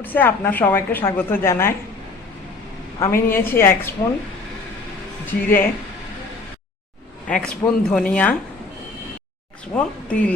ফুডসে আপনার সবাইকে স্বাগত জানাই। আমি নিয়েছি 1 স্পুন জিরে, 1 স্পুন ধনিয়া, 1 স্পুন তিল।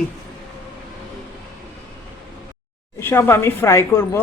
এসব আমি ফ্রাই করব।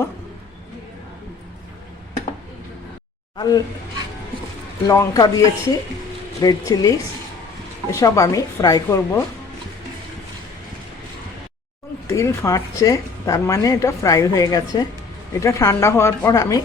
আর লঙ্কা দিয়েছি, রেড চিলিস, এসব আমি ফ্রাই করব। তিল ফাটছে, তার মানে এটা ফ্রাই হয়ে গেছে। এটা ঠান্ডা হওয়ার পর আমি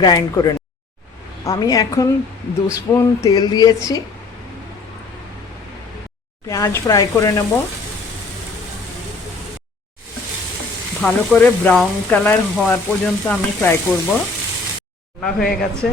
গ্রাইন্ড করে নেব। আমি এখন 2 স্পুন তেল দিয়েছি। পেঁয়াজ ফ্রাই করে নেব, ভালো করে ব্রাউন কালার হওয়ার পর্যন্ত আমি ফ্রাই করব। ঠান্ডা হয়ে গেছে,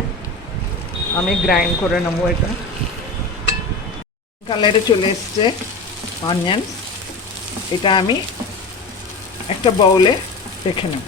আমি গ্রাইন্ড করে নেব। এটা কালারে চলে এসছে অনিয়ন। এটা আমি একটা বাউলে রেখে নেব।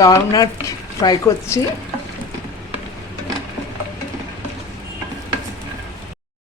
গাওনাট ফ্রাই করছি।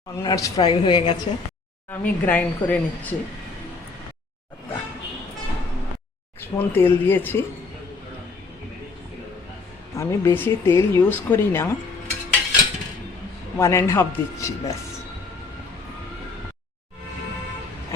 গাওনাটস ফ্রাই হয়ে গেছে, আমি গ্রাইন্ড করে নিচ্ছি। 1 স্পুন তেল দিয়েছি। আমি বেশি তেল ইউজ করি না, 1.5 দিচ্ছি ব্যাস।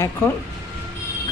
এখন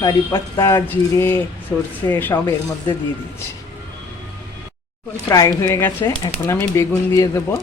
কারি পাত্তা, জিরে, সর্ষে সব এর মধ্যে দিয়ে দিচ্ছি। এখন ফ্রাই হয়ে গেছে, এখন আমি বেগুন দিয়ে দেবো।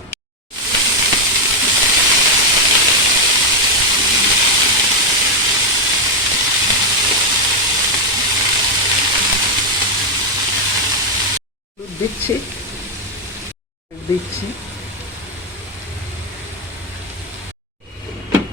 দিচ্ছি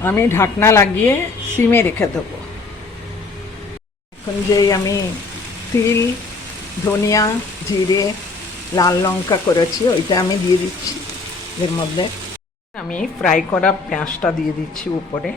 আমি ঢাকনা লাগিয়ে সিমে রেখে দেবো। এখন যেই আমি তিল, ধনিয়া, জিরে, লাল লঙ্কা করেছি ওইটা আমি দিয়ে দিচ্ছি এর মধ্যে। আমি ফ্রাই করা পেঁয়াজটা দিয়ে দিচ্ছি উপরে,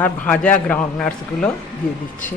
আর ভাজা গ্রাউন্ডনাটসগুলো দিয়ে দিচ্ছি।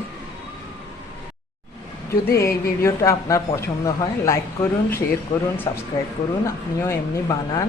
যদি এই ভিডিওটা আপনার পছন্দ হয়, লাইক করুন, শেয়ার করুন, সাবস্ক্রাইব করুন। আপনিও এমনি বানান।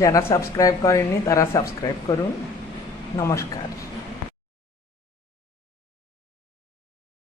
যারা সাবস্ক্রাইব করেননি তারা সাবস্ক্রাইব করুন। নমস্কার।